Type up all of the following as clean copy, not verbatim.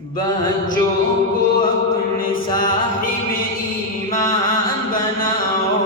بچوں کو اپنے صاحب ایمان بناؤ،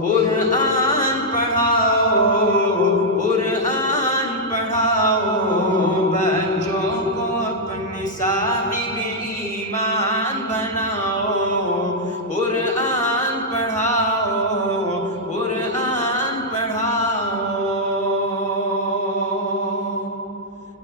قرآن پڑھاؤ، قرآن پڑھاؤ، بچوں کو اپنے صاحب ایمان بناؤ، قرآن پڑھاؤ، قرآن پڑھاؤ۔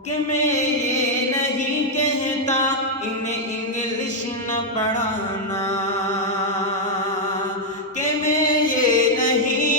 کہ میں یہ نہیں کہتا انہیں انگلش نہ پڑھانا، کہ میں یہ نہیں،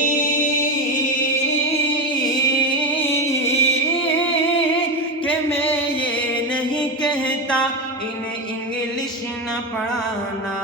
کہ میں یہ نہیں کہتا انہیں انگلش نہ پڑھانا،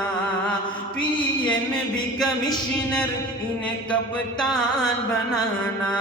پی ایم بھی کمشنر انہیں کپتان بنانا،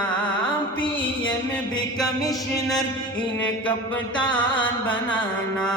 پی ایم بھی کمشنر انہیں کپتان بنانا،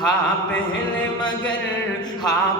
ہاں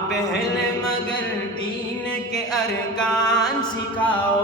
پہلے مگر دین کے ارکان سکھاؤ،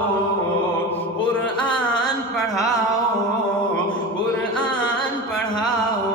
قرآن پڑھاؤ، قرآن پڑھاؤ،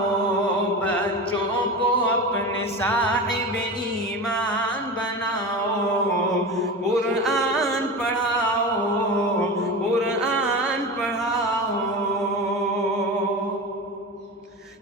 بچوں کو اپنے صاحب ایمان بناؤ، قرآن پڑھاؤ، قرآن پڑھاؤ۔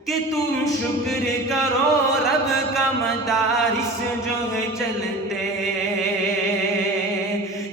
کہ تم شکر کرو رب کا مدارس جو ہے چلتے،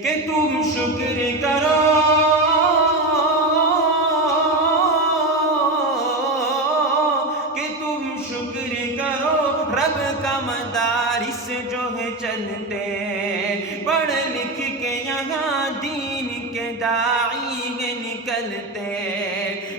کہ تم شکر کرو، کہ تم شکر کرو رب کا مدارس جو ہے چلتے، پڑھ لکھ کے یہاں دین کے داعی ہیں نکلتے،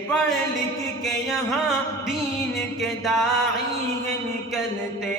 پڑھ لکھ کے یہاں دین کے داعی ہیں نکلتے،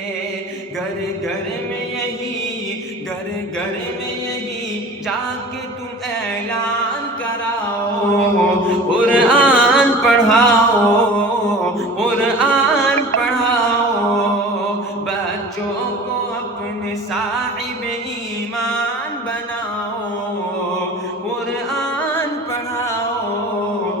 گھر گھر میں یہی، گھر گھر میں یہی جا کے تم اعلان کراؤ، قرآن پڑھاؤ، قرآن پڑھاؤ، بچوں کو اپنے صاحب ایمان بناؤ، قرآن پڑھاؤ،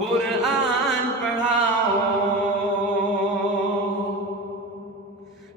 قرآن پڑھاؤ۔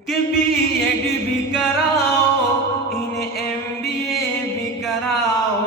کہ بی ایڈ بھی کراؤ، انہیں ایم بی اے بھی کراؤ،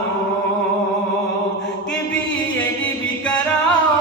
کہ بی ایڈ بھی کراؤ،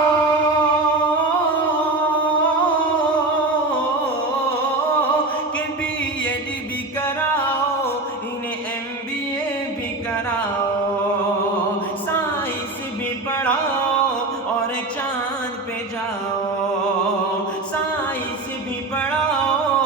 کہ بی ایڈ بھی کراؤ، انہیں ایم بی اے بھی کراؤ، سائنس بھی پڑھاؤ اور چاند پہ جاؤ، سائنس بھی پڑھاؤ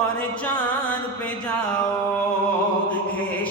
اور چاند پہ جاؤ، ہے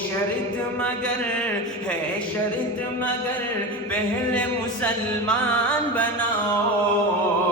شرط مگر پہلے مسلمان بناؤ،